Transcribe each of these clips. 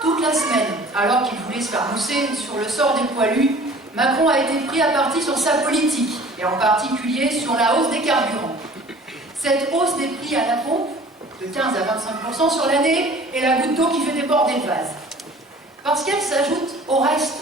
Toute la semaine, alors qu'il voulait se faire mousser sur le sort des poilus, Macron a été pris à partie sur sa politique, et en particulier sur la hausse des carburants. Cette hausse des prix à la pompe, de 15 à 25% sur l'année, est la goutte d'eau qui fait déborder le vase. Parce qu'elle s'ajoute au reste.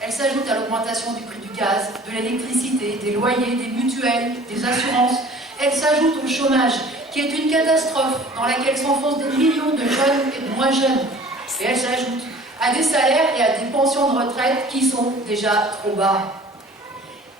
Elle s'ajoute à l'augmentation du prix du gaz, de l'électricité, des loyers, des mutuelles, des assurances. Elle s'ajoute au chômage, qui est une catastrophe dans laquelle s'enfoncent des millions de jeunes et de moins jeunes. Et elle s'ajoute à des salaires et à des pensions de retraite qui sont déjà trop bas.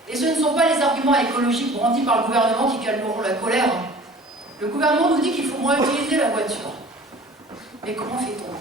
Et ce ne sont pas les arguments écologiques brandis par le gouvernement qui calmeront la colère. Le gouvernement nous dit qu'il faut moins utiliser la voiture. Mais comment fait-on ?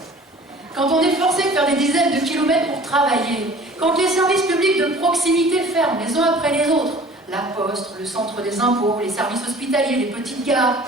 Quand on est forcé de faire des dizaines de kilomètres pour travailler, quand les services publics de proximité ferment les uns après les autres, la poste, le centre des impôts, les services hospitaliers, les petites gares,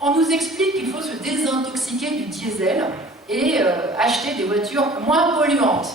on nous explique qu'il faut se désintoxiquer du diesel et acheter des voitures moins polluantes.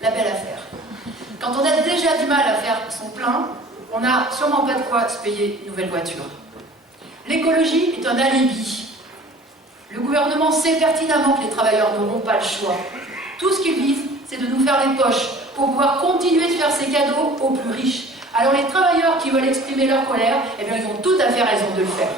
La belle affaire. Quand on a déjà du mal à faire son plein, on n'a sûrement pas de quoi se payer une nouvelle voiture. L'écologie est un alibi. Le gouvernement sait pertinemment que les travailleurs n'auront pas le choix. Tout ce qu'il vise, c'est de nous faire les poches pour pouvoir continuer de faire ces cadeaux aux plus riches. Alors les travailleurs qui veulent exprimer leur colère, eh bien, ils ont tout à fait raison de le faire.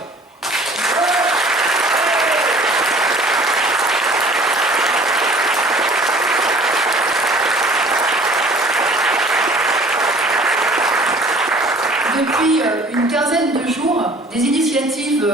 Depuis une quinzaine de jours, des initiatives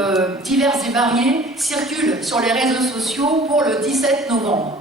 diverses et variées circulent sur les réseaux sociaux pour le 17 novembre.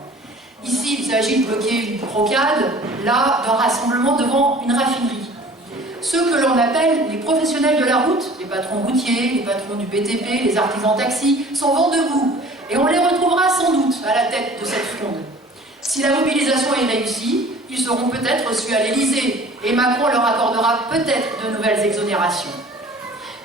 Ici, il s'agit de bloquer une rocade, là, d'un rassemblement devant une raffinerie. Ceux que l'on appelle les professionnels de la route, les patrons routiers, les patrons du BTP, les artisans taxis, sont vent debout. Et on les retrouvera sans doute à la tête de cette fronde. Si la mobilisation est réussie, ils seront peut-être reçus à l'Élysée et Macron leur accordera peut-être de nouvelles exonérations.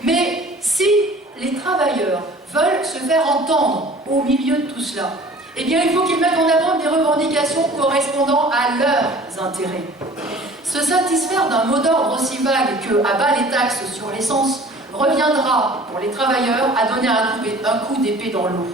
Mais si les travailleurs veulent se faire entendre au milieu de tout cela, eh bien il faut qu'ils mettent en avant des revendications correspondant à leurs intérêts. Se satisfaire d'un mot d'ordre aussi vague que « à bas les taxes sur l'essence » reviendra pour les travailleurs à donner un coup d'épée dans l'eau.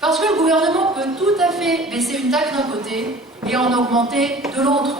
Parce que le gouvernement peut tout à fait baisser une taxe d'un côté et en augmenter de l'autre.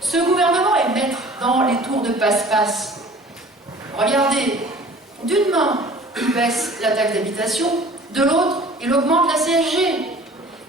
Ce gouvernement est maître dans les tours de passe-passe. Regardez, d'une main, il baisse la taxe d'habitation, de l'autre, il augmente la CSG.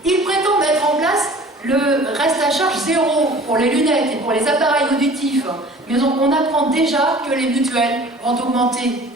Il prétend mettre en place le reste à charge zéro pour les lunettes et pour les appareils auditifs. Mais on apprend déjà que les mutuelles vont augmenter.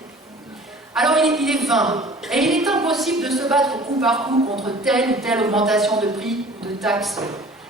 Alors il est vain, et il est impossible de se battre coup par coup contre telle ou telle augmentation de prix ou de taxes.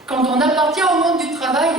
Quand on appartient au monde du travail,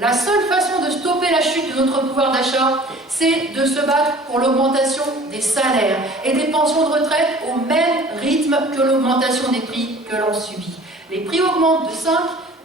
la seule façon de stopper la chute de notre pouvoir d'achat, c'est de se battre pour l'augmentation des salaires et des pensions de retraite au même rythme que l'augmentation des prix que l'on subit. Les prix augmentent de 5,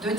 de 10%,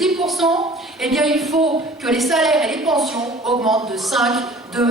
eh bien il faut que les salaires et les pensions augmentent de 5, de 10%.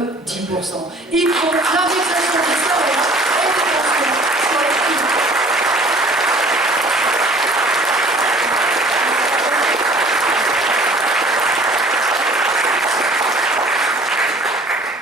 Il faut l'indexation des salaires et des pensions sur les prix.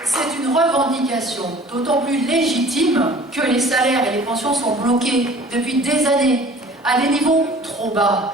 C'est une revendication d'autant plus légitime que les salaires et les pensions sont bloqués depuis des années à des niveaux trop bas.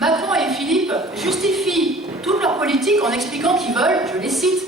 Macron et Philippe justifient toute leur politique en expliquant qu'ils veulent, je les cite,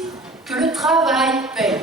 que le travail paye.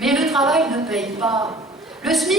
Mais le travail ne paye pas. Le SMIC,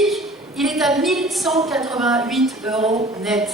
il est à 1 188 € net.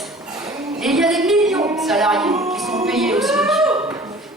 Et il y a des millions de salariés qui sont payés au SMIC.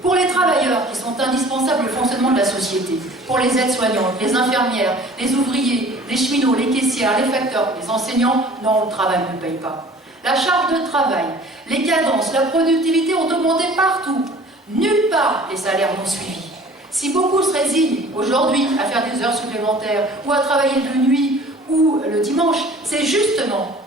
Pour les travailleurs qui sont indispensables au fonctionnement de la société, pour les aides-soignantes, les infirmières, les ouvriers, les cheminots, les caissières, les facteurs, les enseignants, non, le travail ne paye pas. La charge de travail, les cadences, la productivité ont augmenté partout. Nulle part les salaires n'ont suivi. Si beaucoup se résignent aujourd'hui à faire des heures supplémentaires ou à travailler de nuit ou le dimanche, c'est justement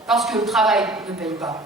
parce que le travail ne paye pas.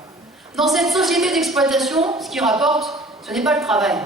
Dans cette société d'exploitation, ce qui rapporte, ce n'est pas le travail,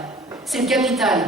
c'est le capital.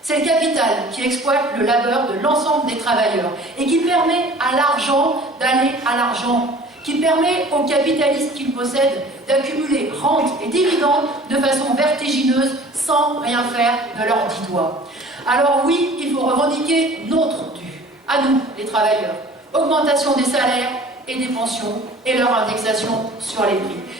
C'est le capital qui exploite le labeur de l'ensemble des travailleurs et qui permet à l'argent d'aller à l'argent, qui permet aux capitalistes qui le possèdent d'accumuler rentes et dividendes de façon vertigineuse sans rien faire de leurs 10 doigts. Alors oui, il faut revendiquer notre dû, à nous, les travailleurs. Augmentation des salaires et des pensions et leur indexation sur les prix.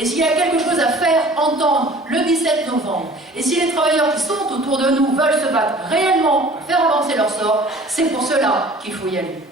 Et s'il y a quelque chose à faire entendre le 17 novembre, et si les travailleurs qui sont autour de nous veulent se battre réellement pour faire avancer leur sort, c'est pour cela qu'il faut y aller.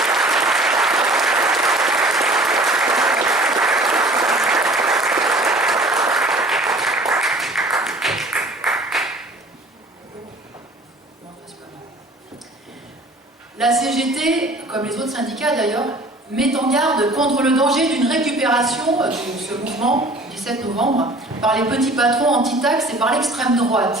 La CGT, comme les autres syndicats d'ailleurs, met en garde contre le danger d'une récupération de ce mouvement du 17 novembre par les petits patrons anti-taxes et par l'extrême droite.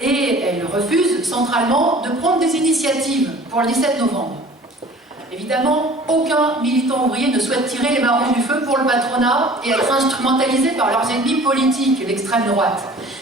Et elle refuse centralement de prendre des initiatives pour le 17 novembre. Évidemment, aucun militant ouvrier ne souhaite tirer les marrons du feu pour le patronat et être instrumentalisé par leurs ennemis politiques, l'extrême droite.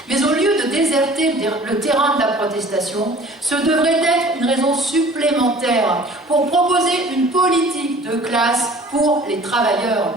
Mais au lieu de déserter le terrain de la protestation, ce devrait être une raison supplémentaire pour proposer une politique de classe pour les travailleurs.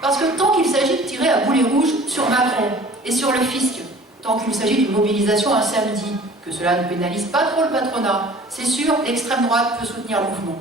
Parce que tant qu'il s'agit de tirer à boulet rouge sur Macron et sur le fisc, tant qu'il s'agit d'une mobilisation un samedi, que cela ne pénalise pas trop le patronat, c'est sûr, l'extrême droite peut soutenir le mouvement.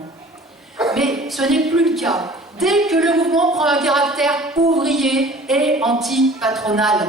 Mais ce n'est plus le cas. Dès que le mouvement prend un caractère ouvrier et anti-patronal,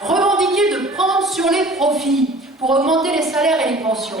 revendiquer de prendre sur les profits pour augmenter les salaires et les pensions,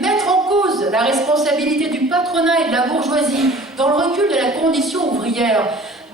mettre en cause la responsabilité du patronat et de la bourgeoisie dans le recul de la condition ouvrière,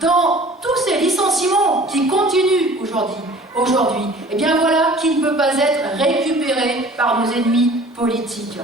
dans tous ces licenciements qui continuent aujourd'hui, et bien voilà qui ne peut pas être récupéré par nos ennemis politiques.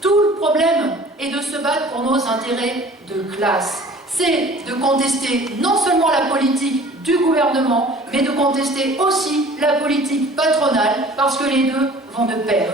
Tout le problème est de se battre pour nos intérêts de classe. C'est de contester non seulement la politique du gouvernement, mais de contester aussi la politique patronale, parce que les deux vont de pair.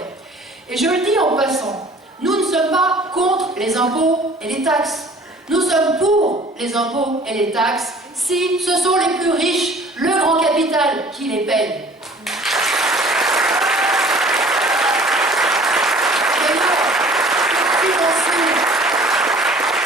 Et je le dis en passant, nous ne sommes pas contre les impôts et les taxes. Nous sommes pour les impôts et les taxes si ce sont les plus riches, le grand capital, qui les paye.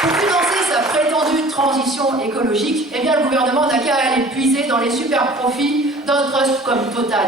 Pour financer sa prétendue transition écologique, eh bien le gouvernement n'a qu'à aller puiser dans les super profits d'un trust comme Total.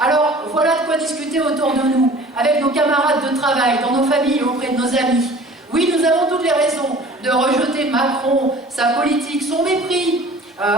Alors voilà de quoi discuter autour de nous, avec nos camarades de travail, dans nos familles, auprès de nos amis. Oui, nous avons toutes les raisons de rejeter Macron, sa politique, son mépris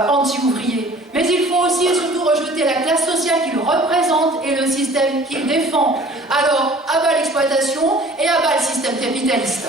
anti-ouvrier. Mais il faut aussi et surtout rejeter la classe sociale qu'il représente et le système qu'il défend. Alors, à bas l'exploitation et à bas le système capitaliste.